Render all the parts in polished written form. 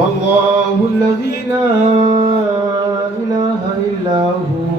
هو الله الذي لا إله إلا هو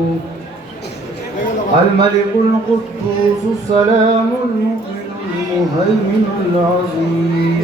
الملك القدوس السلام المؤمن المهيمن العزيز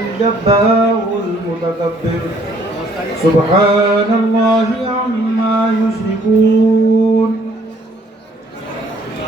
الجبار المتكبر سبحان الله عما يشركون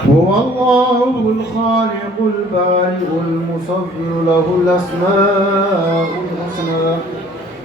هو الله الخالق البارئ المصور له الأسماء الحسنى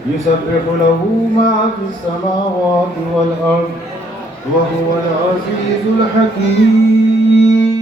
يسبح له ما في السماوات والأرض وهو العزيز الحكيم.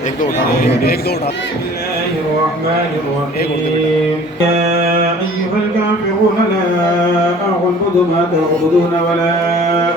بسم الله الرحمن الرحيم. يا أيها الكافرون لا أعبد ما تعبدون ولا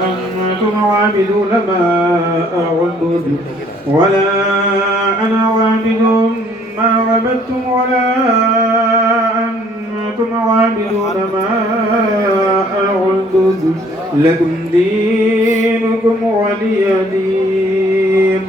أنتم عابدون ما أعبد ولا أنا عابد ما عبدتم ولا أنتم عابدون ما أعبد لكم دينكم ولي دين.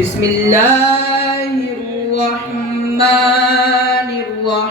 بسم الله الرحمن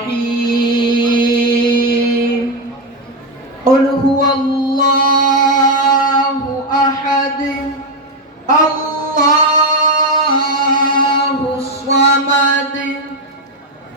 الرحيم. قل هو الله أحد الله الصمد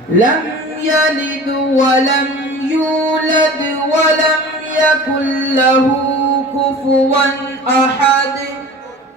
لم يلد ولم يولد ولم يكن له كفوا أحد.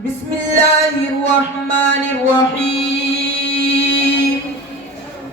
بسم الله الرحمن الرحيم.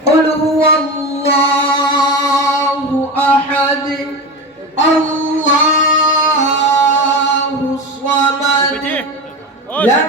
قل هو الله أحد الله الصمد لم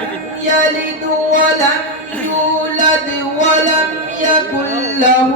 يلد ولم يولد ولم يكن له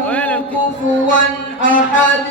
كفوا أحد.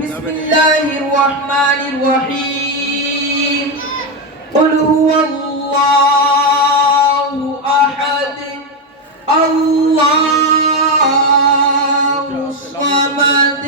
بسم الله الرحمن الرحيم. قل هو الله أحد الله الصمد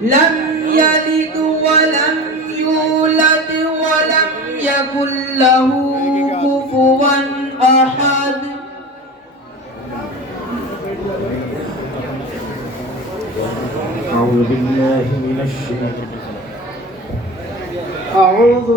لم يلد ولم يولد ولم يكن له كفوا أحد. أعوذ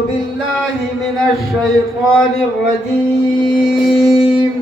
بالله من الشيطان الرجيم.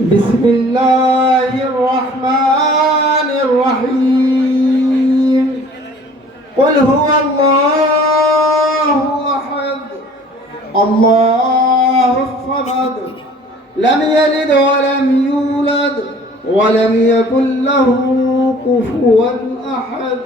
بسم الله الرحمن الرحيم. قل هو الله أحد الله الصمد لم يلد ولم يولد ولم يكن له كفوا أحد.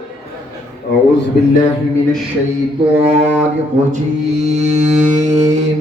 أعوذ بالله من الشيطان الرجيم.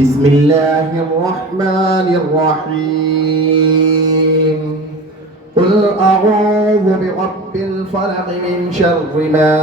بسم الله الرحمن الرحيم. قل أعوذ برب الفلق من شر ما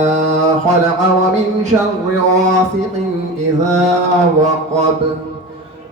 خلق ومن شر غاسق إذا وقب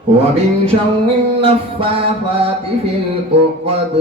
ومن شر النفاثات في العقد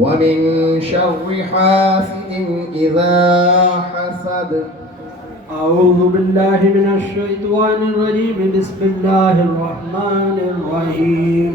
ومن شر حاسد إذا حسد. أعوذ بالله من الشيطان الرجيم. بسم الله الرحمن الرحيم.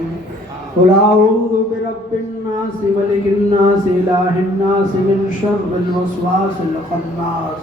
قل أعوذ برب الناس ملك الناس إله الناس من شر الوسواس الخناس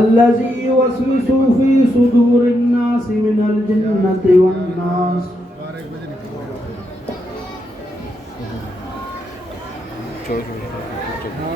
الذي يوسوس في صدور الناس من الجنة والناس.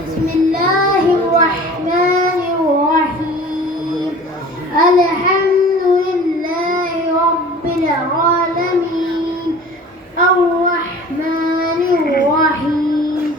بسم الله الرحمن الرحيم. الحمد لله رب العالمين الرحمن الرحيم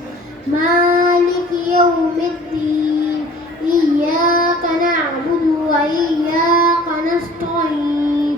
مالك يوم الدين. إياك نعبد وإياك نستعين.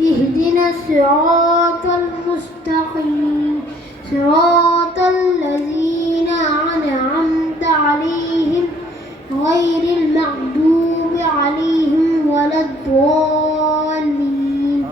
اهدنا الصراط المستقيم صراط الذين أنعمت عليهم غير المغضوب عليهم ولا الضالين.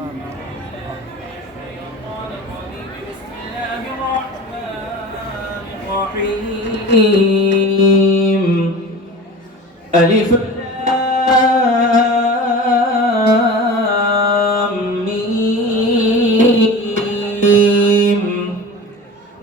ألف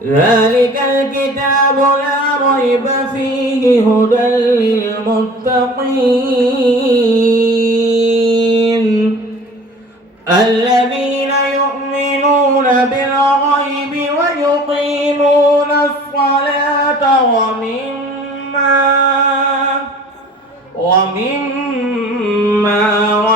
ذلك الكتاب لا ريب فيه هدى للمتقين الذين يؤمنون بالغيب ويقيمون الصلاة ومما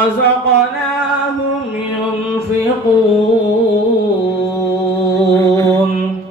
رزقناهم ينفقون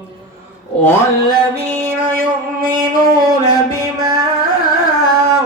والذين يؤمنون بما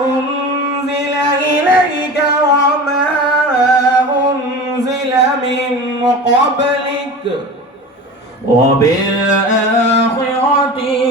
أنزل إليك وما أنزل من قبلك وبالآخرة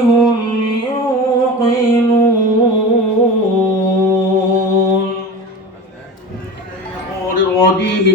هم يوقنون.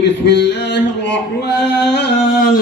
بسم الله الرحمن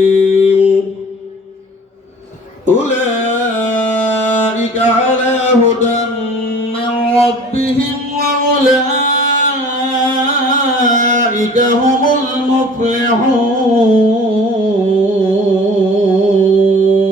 الرحيم أولئك على هدى من ربهم وأولئك هم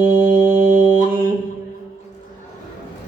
المفلحون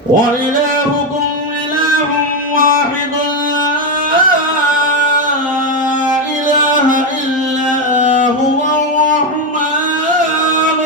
وإلهكم إله واحد لا إله إلا هو الرحمن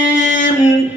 الرحيم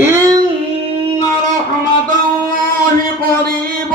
إن رحمة الله قريب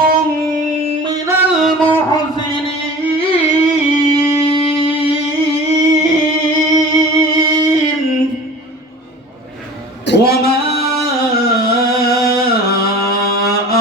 من المحسنين وما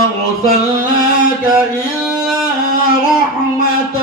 أرسلناك إلا رحمة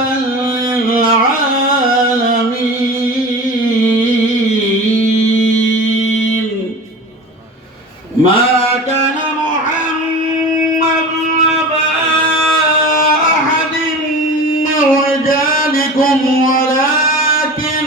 للعالمين ما كان محمد أبا أحد من رجالكم ولكن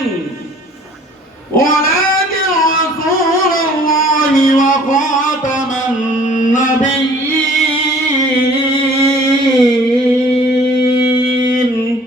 رسول الله وخاتم النبيين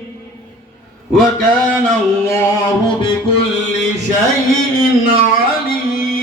وكان الله بكل شيء عليما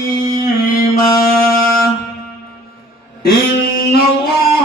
إن الله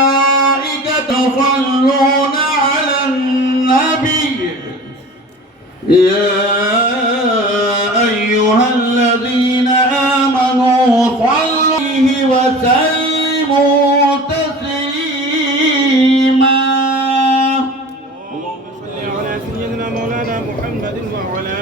وملائكته يصلون على النبي يا أيها الذين آمنوا صلوا عليه وسلموا تسليما اللهم صل على سيدنا مولانا محمد وعلى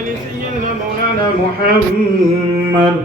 آل سيدنا مولانا محمد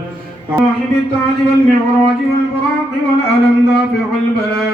صاحب التاج والمعراج والبراق والألم دافع البلاء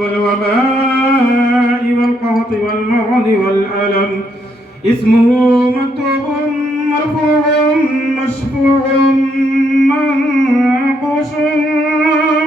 والوباء والقهط والمرض والألم اسمه مكتوب مرفوع مشفوع منقوش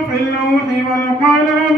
في اللوح والقلم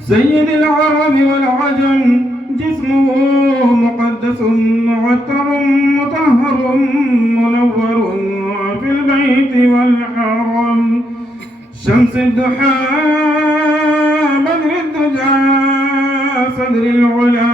سيد العرب والعجم جسمه مقدس معتر مطهر منور في البيت والحرم شمس الضحى بدر الدجى صدر العلا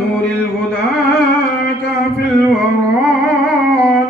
نور الهدى كافي الورى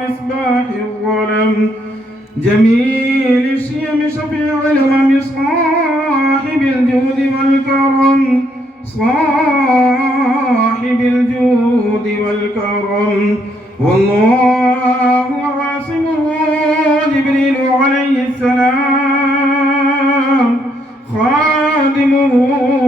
مصباح الظلم جميل الشيم شفيع الأمم صاحب الجود والكرم صاحب الجود والكرم والله عاصمه جبريل عليه السلام خادمه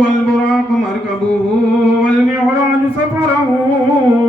والبراق مركبه والمعراج سفره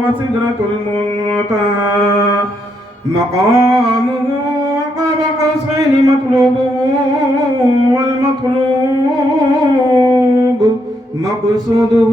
وسدرة المنتهى مقامه وقاب قوسين مطلوبه والمطلوب مقصوده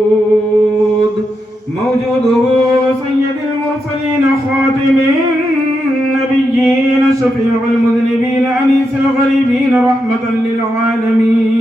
والمقصود موجوده سيد المرسلين خاتم النبيين شفيع المذنبين أنيس الغريبين رحمة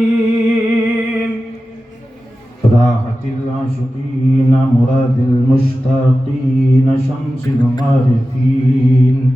للعالمين راحة العاشقين مراد المشتاقين شمس العارفين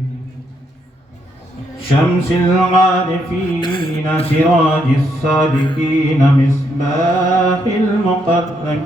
شمس العارفين سراج السالكين مصباح المقربين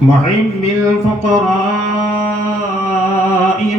محب الفقراء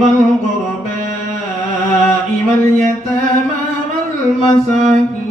والغرباء واليتامى والمساكين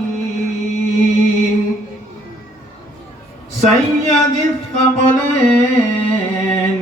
سيد الثقلين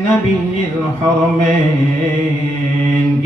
نبي الحرمين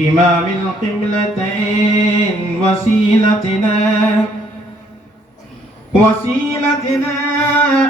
إمام القبلتين وسيلتنا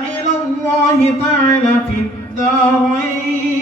إلى الله تعالى في الدارين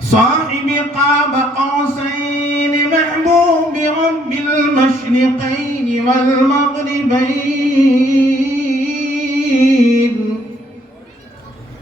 صاحب قاب قوسين محبوب رب المشرقين والمغربين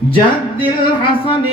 جد الحسن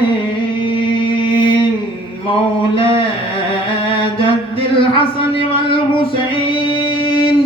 والحسين مولى جد الحسن والحسين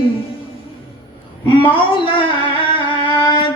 مولى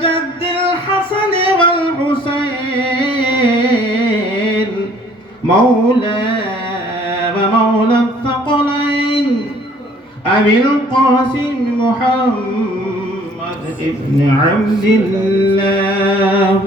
جد الحسن والحسين مولى ومولى الثقلين أبي القاسم محمد ابن عبد الله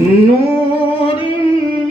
نور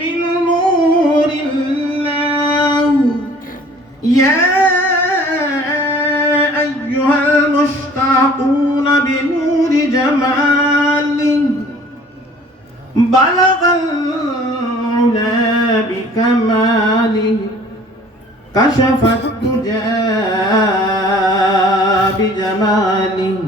من نور الله يا أيها المشتاقون بنور جماله بلغ العلا بكماله كشف الدجى بجماله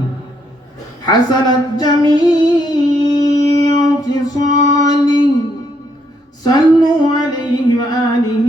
حسنت جميع خصاله صلوا عليه وآله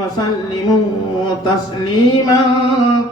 وسلموا تسليما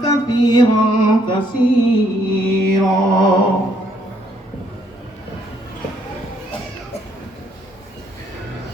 كثيرا كثيرا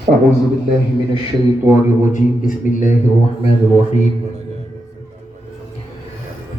أعوذ بالله من الشيطان الرجيم بسم الله الرحمن الرحيم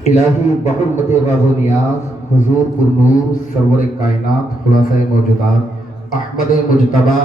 इलाही बहुमत राज़ो नियाज़ हुजूर पुरनूर सरवर कायनात खुलासा मौजूदात अहमद मुजतबा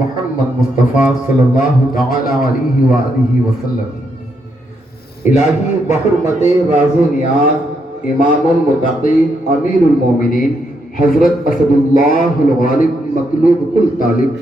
मोहम्मद मुस्तफ़ा सल्लल्लाहु तआला अलैहि व आलिहि वसल्लम इलाही बहुमत राज़ो नियाज़ इमामुल मुत्तक़ीन अमीरुल मोमिनीन हज़रत असदुल्लाहुल गालिब मतलूब कुल तालिब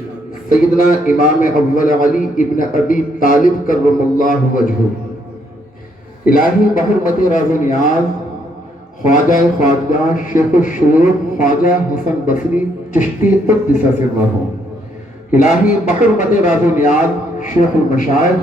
सैयदना इमाम अव्वल अली इब्न अबी तालिब कर्रमल्लाहु वजहू इलाही बहुमती राज़ो नियाज़ ख्वाजा ख्वाजा शेख शुरूख ख्वाजा हसन बसरी चिश्ती क़ुद्दस सिर्रहू इलाही बहुमती राज़ो नियाज़ शेखुल मशाइख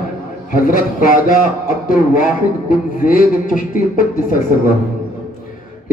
हज़रत ख्वाजा अब्दुल वाहिद बिन ज़ैद चिश्ती क़ुद्दस सिर्रहू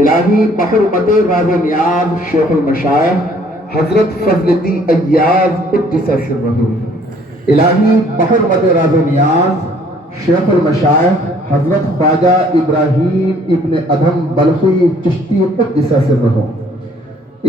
इलाही बहुमती राज़ो नियाज़ शेखुल मशाइख हज़रत फज़लुद्दीन अय्याज़ क़ुद्दस सिर्रहू इलाही बहुमती राज़ो नियाज़ शेखुल मशाइख हज़रत ख्वाजा इब्राहीम इब्न अदम बल्खी चिश्ती क़ुद्दस सिर्रहू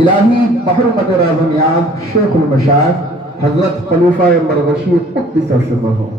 इलाही बहुमत राज़ो नियाज़ शेखुल मशाइख हज़रत खलीफा मरगशी क़ुद्दस सिर्रहू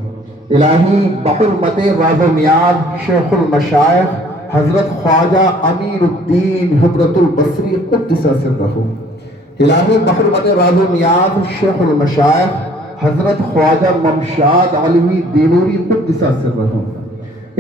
इलाही बहुमत राज़ो नियाज़ शेखुल मशाइख हज़रत ख्वाजा अमीरुद्दीन हुब्रतुल बसरी क़ुद्दस सिर्रहू इलाही बहुमत राज़ो नियाज़ शेखुल मशाइख हज़रत ख्वाजा ममशाद अलवी देनूरी क़ुद्दस सिर्रहू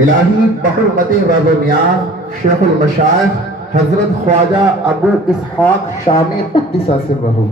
इलाही बहुमत राज़ो नियाज़ शेखुल मशाइख हज़रत ख्वाजा अबू इसहाक़ शामी क़ुद्दस सिर्रहू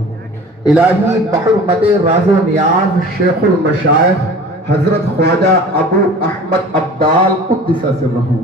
इलाही बहुमत राज़ो नियाज़ शेखुल मशाइख हज़रत ख्वाजा अबू अहमद अब्दाल क़ुद्दस सिर्रहू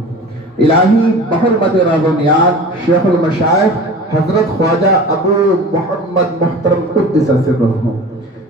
इलाही बहुमत राज़ो नियाज़ शेखुल मशाइख हज़रत ख्वाजा अबू मोहम्मद मुहतरम क़ुद्दस सिर्रहू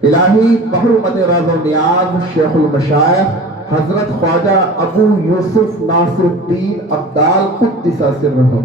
इलाही बहुमत राज़ो नियाज़ शेखुल मशाइख हज़रत ख्वाजा अबू यूसुफ नासिरुद्दीन अब्दाल क़ुद्दस सिर्रहू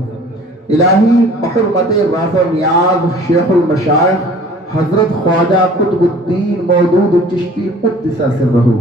इलाही बहुमत राज़ो नियाज़ शेखुल मशाइख हज़रत ख्वाजा कुतुबुद्दीन मौदूद चिश्ती क़ुद्दस सिर्रहू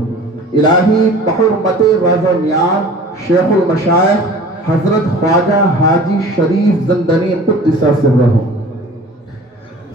इलाही बहुमत राज़ो नियाज़ शेखुल मशाइख हज़रत ख्वाजा हाजी शरीफ ज़ंदनी क़ुद्दस सिर्रहू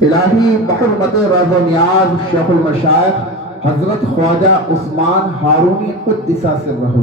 इलाही बहुमत राज़ो नियाज़ शेखुल मशाइख हज़रत ख्वाजा उस्मान हारूनी क़ुद्दस सिर्रहू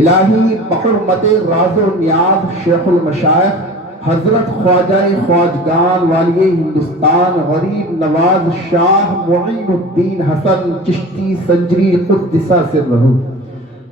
इलाही बहुमत राज़ो नियाज़ शेखुल मशाइख हजरत ख्वाजा ख्वाजगान वाली हिंदुस्तान गरीब नवाज शाह मुईनुद्दीन हसन चिश्ती संजरी कुद्दिसा सिर्रहू।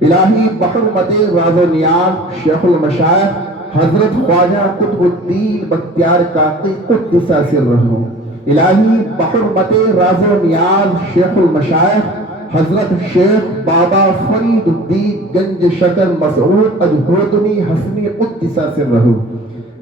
इलाही बहरमत राज़ो नियाज़ शेखुल मशाइख हजरत ख्वाजा कुतुबुद्दीन बख्तियार काकी कुद्दिसा सिर्रहू। इलाही बहरमत राज़ो नियाज़ शेखुल मशाइख हजरत शेख बाबा फरीदुद्दीन गंज शकर मसऊद अजहोदनी हसनी कुद्दिसा सिर्रहू।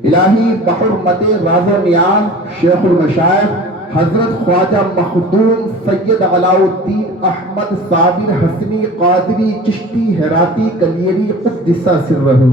इलाही बहरमत राज़ो नियाज़ शेखुल मशाइख हजरत ख्वाजा मखदूम सैयद अलाउद्दीन अहमद साबिर हसनी कादरी चिश्ती हेराती कलियरी कुद्दिसा सिर्रहू।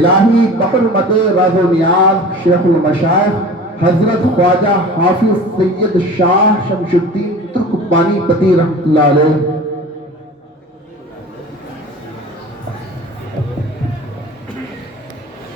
इलाही बहरमत राज़ो नियाज़ शेखुल मशाइख हजरत ख्वाजा हाफिज सैयद शाह शमशुद्दीन तुर्कमानी पति रहमतुल्लाह अलैह।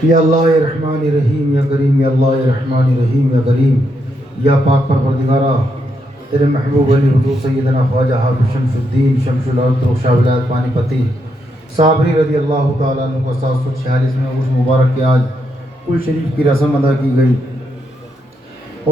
या अल्लाह या रहमान या रहीम या करीम या अल्लाह या रहमान या रहीम या करीम या पाक परवरदिगारा तेरे महबूब अली हुजूर सैयदना ख्वाजा हाफिज शमशुद्दीन शमशुल अर्द शाह विलायत पानीपती साबरी रज़ी अल्लाह तआला अन्हु को 746 में उस मुबारक के आज कुल शरीफ की रस्म अदा की गई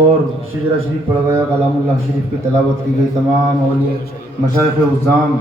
और शजरा शरीफ पढ़ा गया, कलामुल्लाह शरीफ की तलावत की गई, तमाम औलिया मशाइख़ उज़्ज़ाम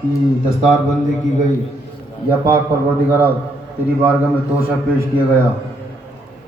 की दस्तारबंदी की गई। या पाक परवरदिगारा तेरी बारगाह में तोशा पेश किया गया।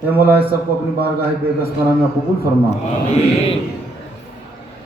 ए मौला इस सबको अपनी बारगाह बेगस्ताना में कबूल फरमा।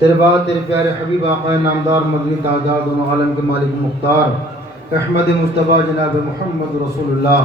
तेरे बाद तेरे प्यारे हबीब आक़ा नामदार मदनी ताजदार दोनों आलम के मालिक मुख्तार अहमद मुस्तफ़ा जनाब मोहम्मद रसूलुल्लाह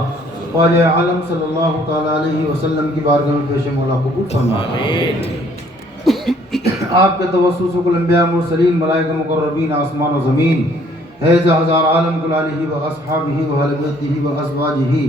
ख्वाजा आलम सल्लल्लाहु तआला अलैहि वसल्लम की बारगाह में पेश मौला कबूल फरमा। आपके तवस्सुल से कुल अंबिया मुरसलीन मलाइका मुकर्रबीन आसमान व ज़मीन हैज़ा हज़ार आलम कुल आलिही व अस्हाबिही व अहले बैतिही व अज़वाजिही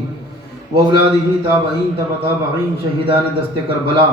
व औलादिही ताबईन तबताबईन शहीदान दस्ते करबला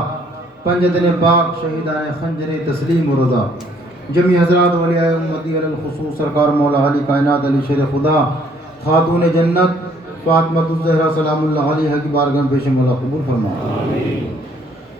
पंजतन पाक शहीदान खंजर तस्लीम व रज़ा जमी हज़रात औलिया उम्मती अलल खुसूस सरकार मौला अली कायनात अली शेर खुदा खातून जन्नत फातिमातुज़ ज़हरा सलामुल्लाह अलैहा की बारगाह में पेश मौला कबूल फरमा।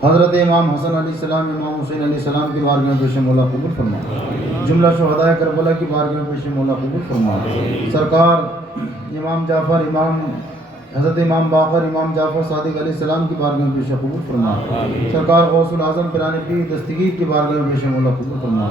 हज़रत इमाम हसन अलैहिस्सलाम इमाम हुसैन अलैहिस्सलाम की बारगाह में पेश मौला कबूल फरमा। जुमला शुहदाए करबला की बारगाह में पेश मौला कबूल फरमा। सरकार इमाम जाफ़र इमाम हज़रत इमाम बाक़र इमाम जाफ़र सादिक़ अलैहिस्सलाम की बारगाह में पेश कबूल फरमा। सरकार गौसुल आज़म पिराने पीर दस्तगीर की बारगाह में पेश मौला कबूल फरमा।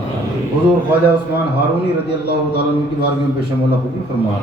हुज़ूर ख्वाजा उस्मान हारूनी रज़ियल्लाहु तआला अन्हु की बारगाह में पेश मौला कबूल फरमा।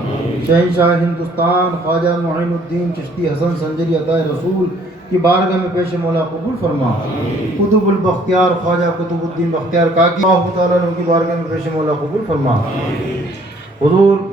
शहंशाह हिंदुस्तान ख्वाजा मुईनुद्दीन चिश्ती हसन संजरी अताए रसूल की बारगाह में पेश मौला कबूल फरमा। कुतुबुल बख्तियार ख्वाजा कुतुबुद्दीन बख्तियार काकी अल्लाह तआला अन्हु की बारगाह में पेश मौला कबूल फरमा। हुज़ूर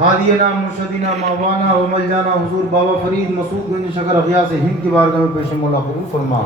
हादियना मुर्शदीना मवाना व मलजाना हुज़ूर बाबा फरीद मसूद गंज शकर ग़ियास हिंद की बारगाह में पेश मौला कबूल फरमा।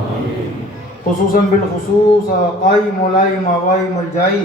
खुसूसन बिलखुसूस आक़ाई मौलाई मावाई मलजाई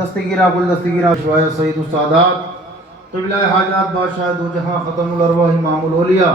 दस्तगिरा गुल दस्तगिरा शवाया सईदुस सादात क़िबला हाजात बादशाह दो जहां ख़तमुल अरवाह इमामुल औलिया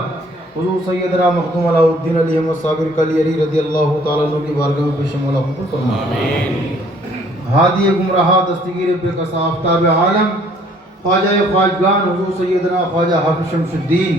हुज़ूर सैयदना मखदूम अलाउद्दीन अली अहमद साबिर कलियरी रज़ियल्लाहु तआला अन्हु की बारगाह में पेश मौला कबूल फरमा। हादी गुमराह दस्तगीर बेकसा आफ्ताब आलम ख्वाजा ख्वाजगान हुज़ूर सैयदना ख्वाजा हाफिज शमशुद्दीन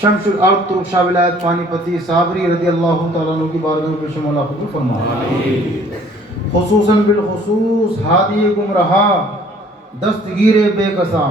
शमशुल अर्द तुर्क शाह विलायत पानीपती साबरी रज़ियल्लाहु तआला अन्हु की बारगाह में पेश मौला कबूल फरमा। खुसूसन बिलखुसूस हादी गुमराह दस्तगीर बेकसा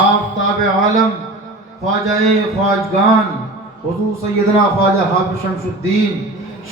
आफ्ताब आलम ख्वाजा ख्वाजगान हुज़ूर सैयदना ख्वाजा हाफिज शमशुद्दीन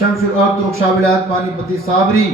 शमशुल अर्द तुर्क शाह विलायत पानीपती साबरी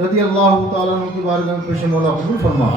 रज़ियल्लाहु तआला अन्हु की बारगाह में पेश मौला कबूल फरमा।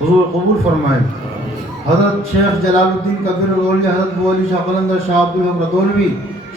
हुज़ूर कबूल फरमाए। हज़रत शेख जलालुद्दीन कबीर औलिया हज़रत बोली शाह कलंदर शाह अब्दुल हक रदौलवी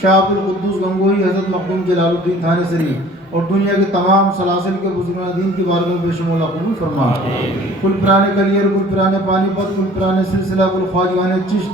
शाह अब्दुल कुद्दूस गंगोही हज़रत मखदूम जलालुद्दीन थानेसरी और दुनिया के तमाम सलासिल के बुज़ुर्गान दीन की बारगाह में पेश मौला कबूल फरमा। कुल पुराने कलियर कुल पुराने पानीपत कुल पुराने सिलसिला कुल ख्वाजगान चिश्त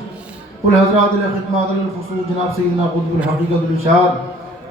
कुल हज़रात ख़िदमत अल खुसूस जनाब सैयदना कुतुबुल हक़ीक़तुल इरशाद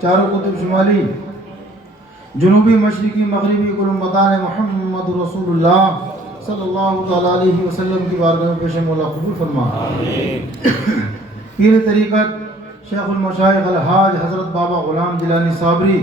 चारों कुतुब शुमाली जनूबी मशरिकी मगरिबी कुल उम्मतान मुहम्मद रसूलुल्लाह सल्लल्लाहु तआला अलैहि वसल्लम की बारगाह में पेश मौला कबूल फरमा। पीर तरीक़त शेखुल मशाइख़ अलहाज हज़रत बाबा ग़ुलाम जिलानी साबरी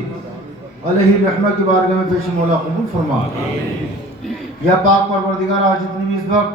अलैहि रहमा की बारगाह में पेश मौला कबूल फरमा। या पाक परवरदिगार जितनी भी इस वक्त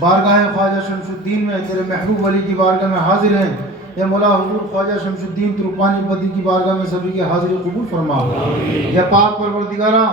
बारगाह ख्वाजा शमशुद्दीन में तेरे महबूब अली की बारगाह में हाजिर हैं, या मौला हुज़ूर ख्वाजा शमशुद्दीन तुर्कमानी पति की बारगाह में सभी की हाजिरी कबूल फरमा। या पाक परवरदिगारा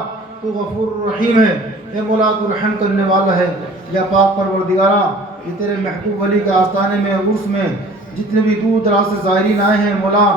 तू गफूर रहीम है, या मौला तू रहम करने वाला है। या पाक परवरदिगारा ये तेरे महबूब अली के आस्थाने में उर्स में जितने भी दूर दराज से ज़ायरीन आए हैं मौला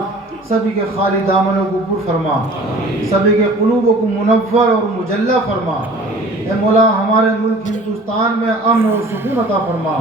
सभी के खाली दामनों को पुर फरमा, सभी के क़ुलूबों को मुनव्वर और मुजल्ला फरमा। ए मौला हमारे मुल्क हिंदुस्तान में अमन और सुकून अता फरमा,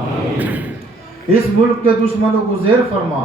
इस मुल्क के दुश्मनों को ज़ेर फरमा,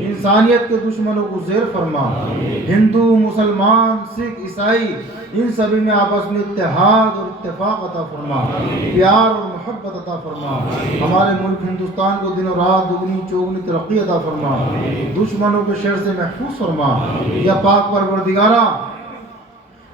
इंसानियत के दुश्मनों को ज़ेर फरमा। हिंदू मुसलमान सिख ईसाई इन सभी में आपस में इत्तेहाद और इत्तेफाक अता फरमा, प्यार और मोहब्बत अता फरमा। हमारे मुल्क हिंदुस्तान को दिनों रात दुगनी चौगनी तरक्की अता फरमा, दुश्मनों के शर से महफूज फरमा। या पाक परवरदिगारा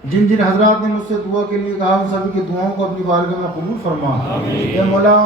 जिन जिन हजरात ने मुझसे दुआ के लिए कहा उन सभी की दुआओं को अपनी बारगाह में कबूल फरमा। या मौला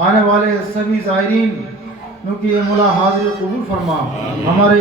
आने वाले सभी ज़ायरीन क्योंकि ये मौला हाजिर कबूल फरमा। हमारे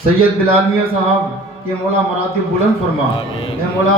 सैयद बिलाल मियां साहब के मौला मरातिब बुलंद फरमा। ये मौला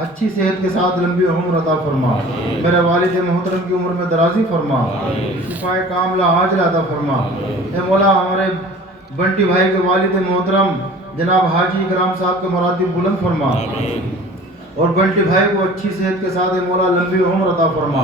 अच्छी सेहत के साथ लंबी उम्र अता फरमा। मेरे वालिद मोहतरम की उम्र में दराजी फरमा, शिफाए कामला आजिला अता फरमा। ये मौला हमारे बंटी भाई के वालिद मोहतरम जनाब हाजी इकराम साहब के मरातिब बुलंद फरमा और बंटी भाई को अच्छी सेहत के साथ मौला लंबी उम्र अता फरमा।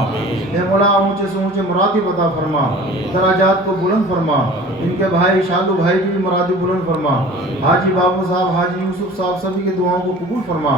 ए मौला ऊंचे से ऊंचे मरातिब अता फरमा, दराजात को बुलंद फरमा। इनके भाई शालू भाई की भी मरातिब बुलंद फरमा। हाजी बाबू साहब, हाजी यूसुफ साहब सभी के दुआओं को कबूल फरमा।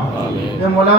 ए मौला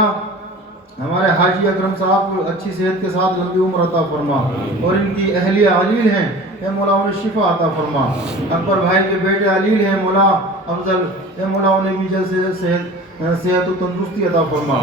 हमारे हाजी अकरम साहब को अच्छी सेहत के साथ लंबी उम्र अता फरमा और इनकी अहलिया अलील हैं, ए मौला उन्हें शिफा अता फरमा। अकबर भाई के बेटे अलील हैं मौला अफजल, ए मौला उन्हें भी जल्द से सेहत और तंदुरुस्ती अता फरमा,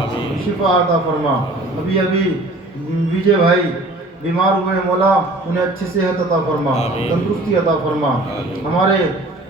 शिफा अता फरमा। अभी विजय भाई बीमार हुए मौला उन्हें अच्छी सेहत अता फरमा, तंदुरुस्ती अता फरमा। हमारे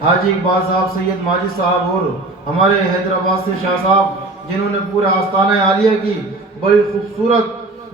हाजी इकबाल साहब, सैयद माजिद साहब और हमारे हैदराबाद से शाह साहब जिन्होंने पूरे आस्ताना आलिया की बड़ी खूबसूरत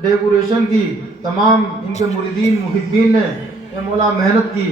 डेकोरेशन की, तमाम इनके मुरीदीन मुहिब्बीन ने मौला मेहनत की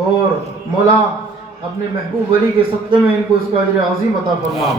और मौला अपने महबूब वली के सदक़े में इनको इसका अजर अज़ीम अता फरमा।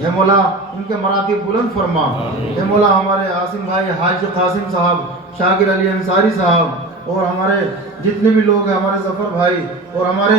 हे मौला इनके मरातिब बुलंद फरमा। हे मौला हमारे आसिम भाई हाजी कासिम साहब, शाकिर अली अंसारी साहब और हमारे जितने भी लोग हैं, हमारे जफ़र भाई और हमारे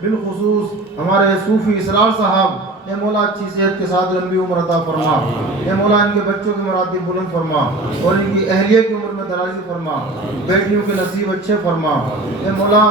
बिलखुसूस हमारे सूफ़ी इसरार साहब, हे मौला अच्छी सेहत के साथ लंबी उम्र अता फरमा। हे मौला इनके बच्चों की मरातिब बुलंद फरमा और इनकी अहलिया की उम्र में दराजी फरमा, बेटियों के नसीब अच्छे फरमा। हे मौला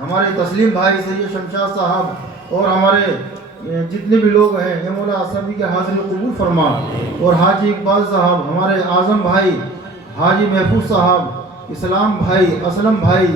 हमारे तस्लीम भाई, सैयद शमशाद साहब और हमारे जितने भी लोग हैं, ये मौला सभी के हाजिर कबूल फरमा। और हाजी इकबाल साहब, हमारे आज़म भाई, हाजी महफूज साहब, इस्लाम भाई, असलम भाई,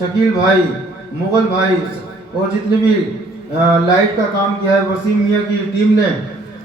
शकील भाई, मुग़ल भाई और जितने भी लाइट का काम किया है वसीम मियाँ की टीम ने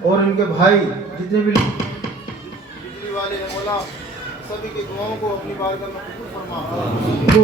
और इनके भाई जितने भी बिजली वाले हैं, मौला सभी की दुआओं को अपनी बारगाह में कबूल फरमा, उनको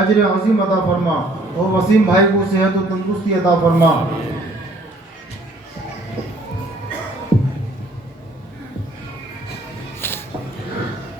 अजर अज़ीम अता फरमा और वसीम भाई को सेहत और तंदुरुस्ती अता फरमा।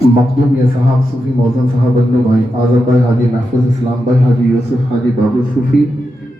मखदूम या साहब, सूफी मौजन साहब, बन्नू भाई, आज़म भाई, हाजी महफूज, इस्लाम भाई, हाजी यूसुफ, हाजी बाबू सूफी,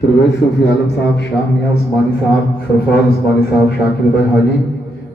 परवेज सूफी आलम साहब, शाह मियाँ उस्मानी साहब, सरफराज उस्मानी साहब, शाकिर भाई, हाजी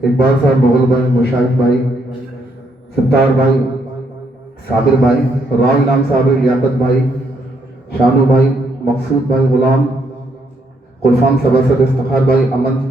इकबाल साहब, मुगल भाई, मुशाहिद भाई, सत्तार भाई, साबिर भाई, राव इनाम साहब, लियाकत भाई, शानू भाई, मकसूद भाई, गुलाम कुलफाम सबासत, इफ्तिखार भाई, अमन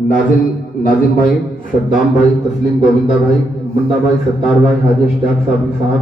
नाजिम भाई, सद्दाम भाई, तस्लीम गोविंदा भाई, मुन्ना भाई, सत्तार भाई, हाजी इश्तियाक साहब,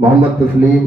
मोहम्मद तस्लीम,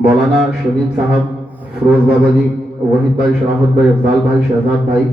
मौलाना शमीद साहब, फिरोज बाबा जी, वहीद भाई, शराफत भाई, अफजाल भाई, शहजाद भाई,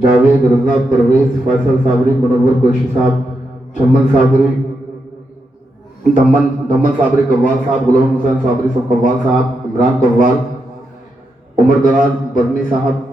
जावेद, रजा, परवेज, फैसल साबरी, मुनव्वर कुरैशी साहब, चमन साबरी, दमन साबरी, कव्वाल साहब, गुलाम हुसैन साबरी कव्वाल साहब, इमरान कव्वाल, उमर दराज बरनी साहब,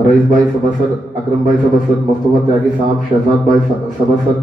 रईस भाई सबसर, अकरम भाई सबसर, मुस्तफा त्यागी साहब, शहजाद भाई सबसर,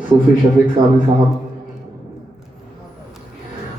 सूफी शफीक साहब साहब,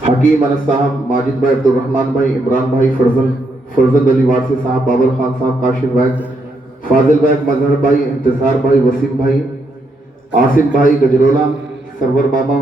हकीम अनस साहब, माजिद भाई, अब्दुलरहमान भाई, इमरान भाई, फरजंद अली वारसी साहब, बाबर खान साहब, काशिफ भाई, फाजिल भाई, मजहर भाई, इंतजार भाई, वसीम भाई, आसिफ भाई, गजरोला, सरवर बाबा,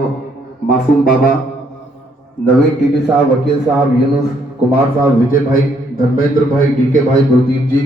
मासूम बाबा, नवीन टीटी साहब, वकील साहब, यूनुस कुमार साहब, विजय भाई, धर्मेंद्र भाई, डीके भाई, गुरदीप जी,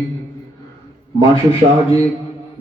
माशुर शाह जी,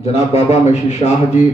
जनाब बाबा मशीर शाह जी,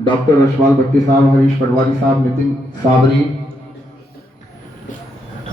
डॉक्टर रशमाल भट्टी साहब, हरीश पटवारी साहब, नितिन सावरी,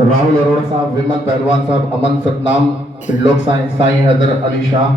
राहुल अरोड़ा साहब, विमल पहलवान साहब, अमन सतनाम, त्रिलोक साईं हैदर अली शाह,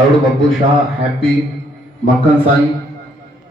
अरुण बब्बू शाह, हैप्पी, मक्खन साईं,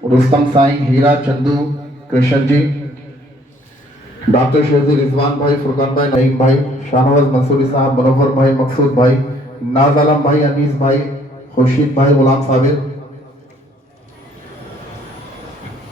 रुस्तम साईं हीरा चंदू कृष्ण जी, डॉक्टर शेजी रिजवान भाई, फुरकान भाई, नईम भाई, शाहनवाज मंसूरी साहब, मुनव्वर भाई, मकसूद भाई, नाज आलम भाई, अनीस भाई, खुर्शीद भाई, गुलाम साबिर,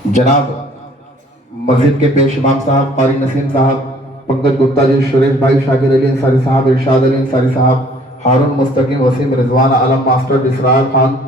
जनाब मस्जिद के पेश इमाम साहब कारी नसीम साहब, पंकज गुप्ता जी, सुरेश भाई, शाकिर अली अंसारी साहब, इरशाद अली अंसारी साहब, हारून मुस्तकीम, वसीम रिजवान आलम, मास्टर इसरार खान,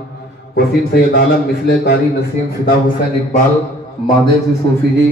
वसीम सैयद आलम, मिसले कारी नसीम, फिदा हुसैन इकबाल, महादेव जी सूफी जी,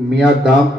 मियाँ दाम,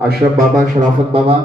अशरफ बाबा, शराफत बाबा,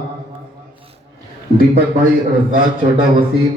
दीपक भाई, रजाक चोटा, वसीम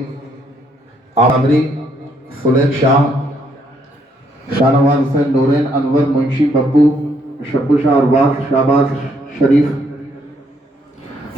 आमरी, सुलेख शाह, शाहनवाज हुसैन, नूरैन अनवर, मुंशी बब्बू, शब्बू शाह, अरबाज शाहबाज शरीफ,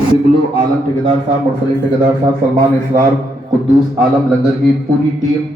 सिबलू आलम ठेकेदार साहब, मुरसलीन ठेकेदार साहब, सलमान इसरार, कुद्दूस आलम, लंगर की पूरी टीम,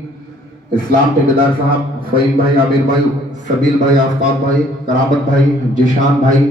इस्लाम ठेकेदार साहब, फ़हीम भाई, आमिर भाई, सबील भाई, आफ्ताब भाई, करामत भाई, जिशान भाई,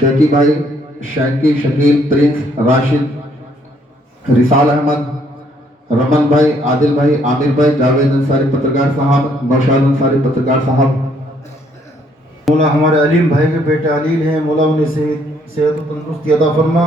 शेकी भाई, शैकी, शकील, प्रिंस, राशिद, रिसाल अहमद, रमन भाई, आदिल भाई, आमिर भाई, जावेद अंसारी पत्रकार साहब, नौशाद अंसारी पत्रकार साहब। मौला हमारे अलीम भाई के बेटे अलील हैं, मौला उन्हें सेहत और तंदुरुस्ती अता फरमा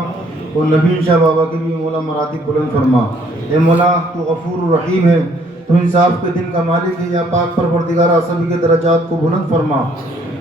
और नबीन शाह बाबा की भी मौला मराती बुलंद फरमा। ए मौला तू गफूर रहीम है, तू इंसाफ के दिन का मालिक है, या पाक परवरदिगारा सभी के दर्जात को बुलंद फरमा।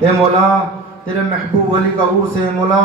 ए मौला तेरे महबूब वली का उर्स है, मौला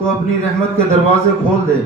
तो अपनी रहमत के दरवाजे खोल दे।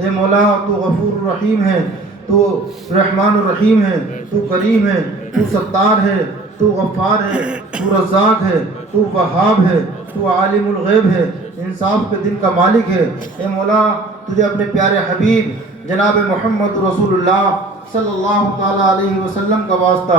ए मौला तू गफूर रहीम है, तू रहमान रहीम है, तू करीम है, तू सत्तार है, तू गफ्फार है, तू रज़्ज़ाक़ है, तू वहाब है, तू आलिमुल गैब है, इंसाफ के दिन का मालिक है। ए मौला तुझे अपने प्यारे हबीब जनाब मोहम्मद रसूलुल्लाह सल्लल्लाहु ताला अलैहि वसल्लम का वास्ता,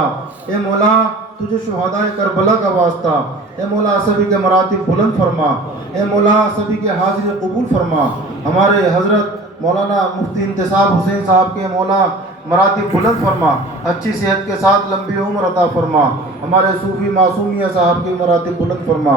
ए मौला तुझे शुहदाए करबला का वास्ता, ए मौला सभी के मरातिब बुलंद फरमा, ए मौला सभी के हाजिर कबूल फरमा। हमारे हज़रत मौलाना मुफ्ती इंतसाब हुसैन साहब के मौला मरातिब बुलंद फरमा, अच्छी सेहत के साथ लंबी उम्र अता फरमा। हमारे सूफी मासूमिया साहब के मरातिब बुलंद फरमा।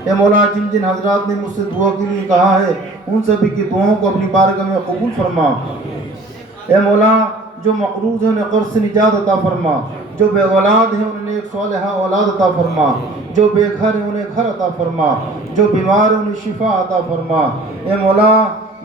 ए मौला जिन जिन हजरात ने मुझसे दुआ के लिए कहा है उन सभी की दुआओं को अपनी बारगाह में कबूल फरमा। ए मौला जो मकरूज है उन्हें कर्ज से निजात अता फरमा, जो बेऔलाद है उन्हें एक सालिहा औलाद अता फरमा, जो बेघर है उन्हें घर अता फरमा, जो बीमार है उन्हें शिफा अता फरमा। ए मौला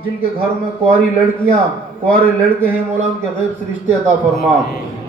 जिनके घरों में कुंवारी लड़कियां कुंवारे लड़के हैं, मौला उनके गैब से रिश्ते अता फरमा।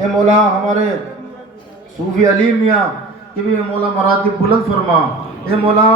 ए मौला हमारे सूफी अली मियाँ के भी मौला मरातिब बुलंद फरमा। ए मौला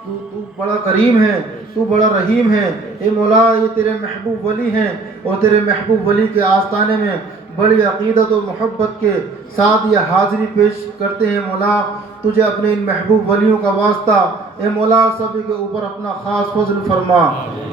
तू बड़ा करीम है, तू बड़ा रहीम है। ए मौला ये तेरे महबूब वली हैं और तेरे महबूब वली के आस्ताने में बड़ी अक़ीदत और मोहब्बत के साथ ये हाज़िरी पेश करते हैं। मौला तुझे अपने इन महबूब वलियों का वास्ता, ए मौला सभी के ऊपर अपना ख़ास फजल फरमा।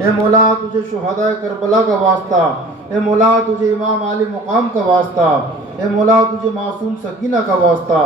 ए मौला तुझे शुहदाए करबला का वास्ता, ए मौला तुझे इमाम आली मुकाम का वास्ता, ए मौला तुझे मासूम सकीना का वास्ता।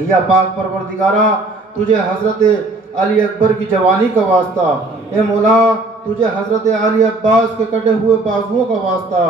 या पाक परवरदिगारा तुझे हज़रत अली अकबर की जवानी का वास्ता, ए मौला तुझे हज़रत अली अब्बास के कटे हुए बाजुओं का वास्ता,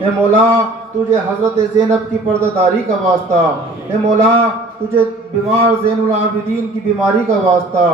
ए मौला तुझे हज़रत ज़ैनब की पर्दादारी का वास्ता, ए मौला तुझे बीमार ज़ैनुल आबिदीन की बीमारी का वास्ता।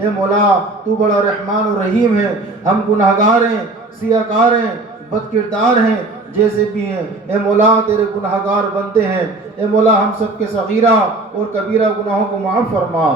ए मौला तू बड़ा रहमान और रहीम है, हम गुनाहगार हैं, सियाकार हैं, बदकिरदार हैं, जैसे भी हैं। ए मौला तेरे गुनाहगार बनते हैं। ए मौला हम सब के सगीरा और कबीरा गुनाहों को माफ़ फरमा।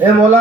ए मौला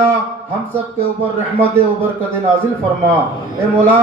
हम सब के ऊपर रहमत व बरकत नाजिल फरमा। ए मौला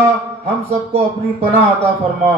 हम सबको अपनी पनाह अता फरमा,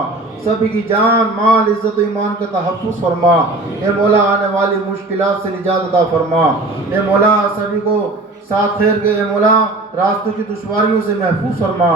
सभी की जान माल इज़्ज़त ईमान का तहफ़्फ़ुज़ फरमा। ए मौला आने वाली मुश्किलात से निजात अता फरमा। ए मौला सभी को साथ खैर के, ए मौला रास्तों की दुश्वारियों से महफूज फरमा,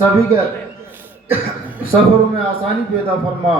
सभी के सफ़रों में आसानी पैदा फरमा।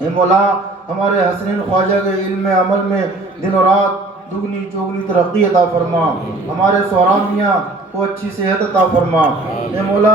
ए मौला हमारे हसनैन ख्वाजा के इल्म अमल में दिन और रात दुगनी चौगनी तरक्की अता फरमा। हमारे सौरामियाँ को अच्छी सेहत अता फरमा। ए मौला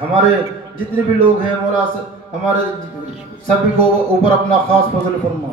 हमारे जितने भी लोग हैं मौला हमारे सभी को ऊपर अपना ख़ास फजल फरमा।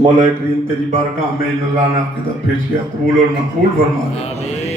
मौला करीम तेरी बारगाह में नज़राना की तरफ पेश किया, कबूल और मकबूल फरमा।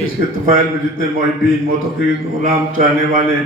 इसके तुफ़ैल में जितने मुहिब्बीन मुतक़ीन गुलाम चाहने वाले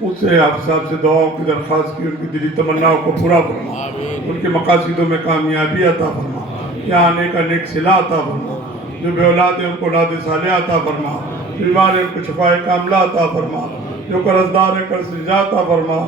उससे आप साहब से दुआओं की दरख्वास्त की, उनकी दिली तमन्नाओं को पूरा फरमा, उनके मकासदों में कामयाबी अता फरमा, यहाँ आने का नेक सिला अता फरमा, जो बेऔलाद है उनको औलाद सालिहा अता फरमा, बीमार है उनको शफाए कामला अता फरमा, जो कर्जदार है कर्ज से निजात अता फरमा,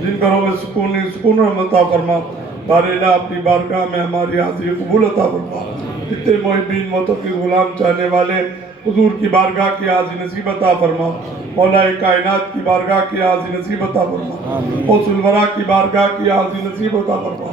जिन घरों में सुकून अता फरमा। बारेला अपनी बारगाह में हमारी हाजिरी कबूल अता फरमा। जितने मोहिबीन मोतक़ी गुलाम चाहने वाले हुजूर की बारगाह की हाजिर नसीब अता फरमा। मौलाए कायनात की बारगाह की हाजिर नसीब अता फरमा। गौसुल वरा की बारगाह की हाजिर नसीब अता फरमा।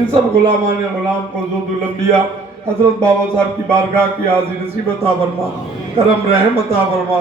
इन सब गुलामान गुलाम को ज़ुदुल अंबिया हज़रत बाबा साहब की बारगाह की हाजिर नसीब अता फरमा। करम रहम अता फरमा।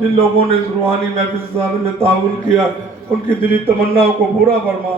जिन लोगों ने इस रूहानी महफिल में ताउन किया उनकी दिली तमन्नाओं को पूरा फरमा।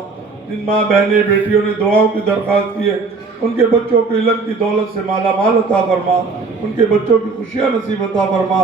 जिन माँ बहनें बेटियों ने दुआओं की दरख्वास्त की है उनके बच्चों को इल्म की दौलत से माला माल अता फरमा। उनके बच्चों की खुशियाँ नसीब अता फरमा।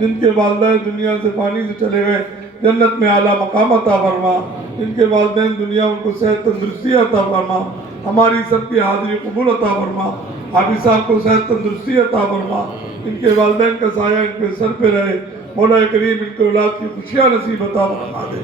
जिनके वालिदैन दुनिया से पानी से चले गए जन्नत में आला मकाम अता फरमा। जिनके वालिदैन दुनिया उनको सेहत तंदुरुस्ती अता फरमा। हमारी सबकी हाजिरी कबूल अता फरमा। हाफिज साहब को सेहत तंदुरुस्ती अता फरमा। इनके वालिदैन का साया इनके सर पे रहे। मौला करीम इनके औलाद की खुशियाँ नसीब अता फरमा दे।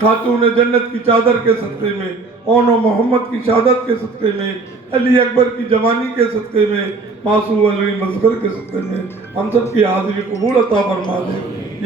खातून जन्नत की चादर के सदक़े में, ओनो मोहम्मद की शहादत के सदक़े में, अली अकबर की जवानी के सदक़े में, मासूम अली मज़गर के सदक़े में हम सब की हाजिरी कबूल अता फरमा दे।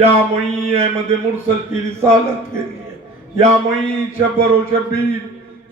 या मुई अहमद मुरसल की रिसालत के लिए, या मुई शबर व शबीर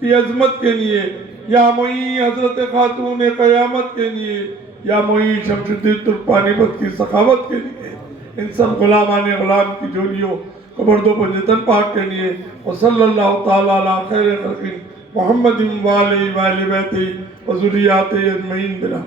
की अजमत के लिए, या मुई हज़रत खातून क़यामत के लिए, या मुई शमशुद्दीन तुर्कपानीपत की सखावत के लिए, इन सब गुलामान गुलाम की जोड़ियों कबरदो पंजतन पाक के लिए और सल्लल्लाहु ताला अला खैर खल्क़ि मुहम्मदिन व आलिहि व अहले बैति व ज़ुर्रिय्यतिहि अजमईन बिला।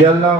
या अल्लाह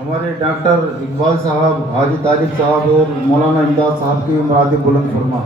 हमारे डॉक्टर इकबाल साहब, हाजी तारिक साहब और मौलाना इमदाद साहब की मुराद बुलंद फरमा।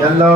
या अल्लाह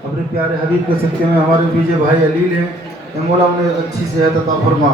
अपने प्यारे हबीब के सदक़े में हमारे बीजे भाई अलील हैं, ए मौला उन्हें अच्छी सेहत अता फरमा।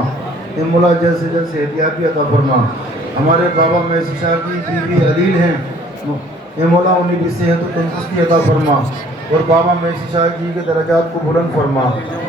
ए मौला जल्द से जल्द सेहतियाबी अता फरमा। हमारे बाबा मैसी शाह की बीवी अलील हैं, ए मौला उन्हें भी सेहत और तंदुरुस्ती अता फरमा और बाबा मैसी शाह जी के दरजात को बुलंद फरमा।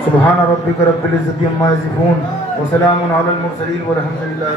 सुभान रब्बिक रब्बिल इज़्ज़ति अम्मा यसिफून व सलामुन अलल मुरसलीन वल्हम्दुलिल्लाह।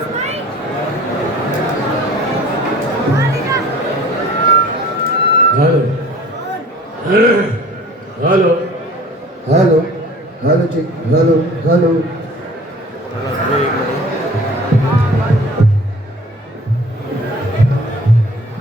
हेलो हेलो हेलो जी, hello hello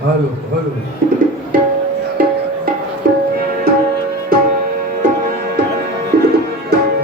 hello hello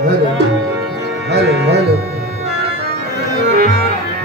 hello hello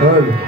hello.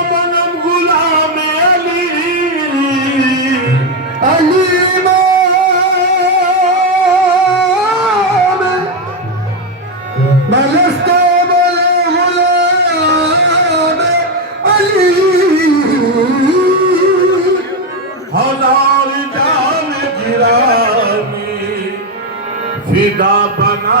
फिदा बना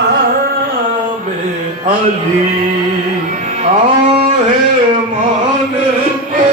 में अली आहे मान पे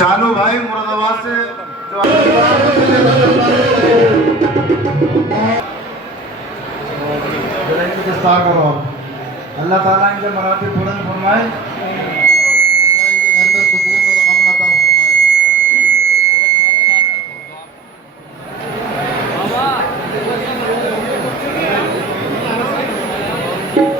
शानू भाई मुरादाबाद से इस्तार करो आप। अल्लाह ताला इनके मराठी बुलंद फरमाए, इनके घर में सुकून और अमन अता फरमाए।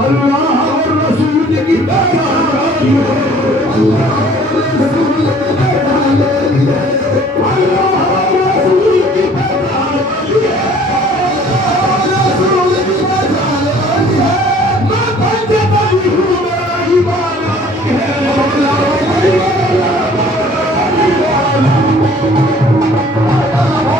अल्लाह और रसूल की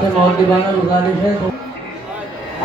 से बहुत दीवाना गुजारिश है।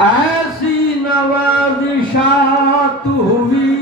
ऐसी नवाजिशात हुई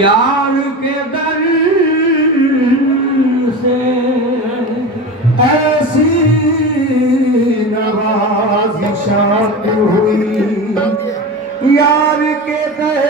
यार के दर से, ऐसी नवाजिशात हुई यार के दर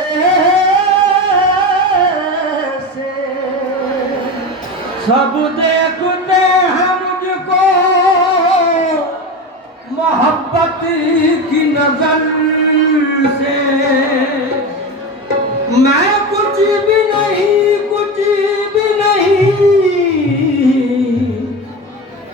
से, सब देखते हैं मुझको मोहब्बत की नजर से। मैं कुछ भी नहीं, कुछ भी नहीं,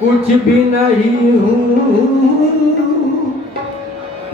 कुछ भी नहीं हूँ।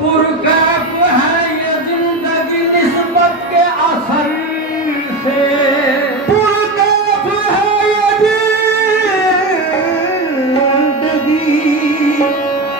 पुरकैफ है ये जिंदगी निस्बत के असर से। पुरकैफ है ये जिंदगी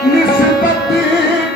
निस्बत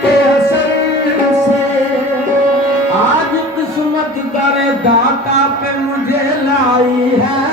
के असर से। आज किस्मत दरे दाता पे मुझे लाई है।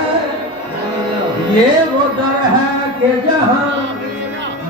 ये वो दर है कि जहाँ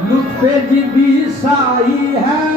लुत्फ़े जिबी साई है।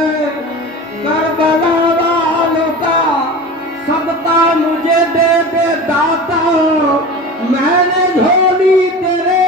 करबला वालों का सबका मुझे दे दे दाता। मैंने झोली तेरे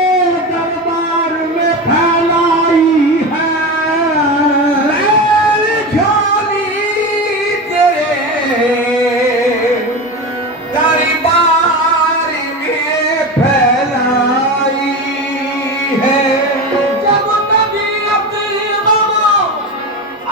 दरबार में फैलाई है। मैंने झोली तेरे दरबार में फैलाई है। जब तबीयत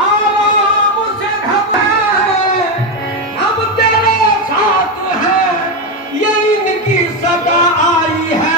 आराम से घबराए, अब तेरे साथ है ये इनकी सदा आई है।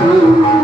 तू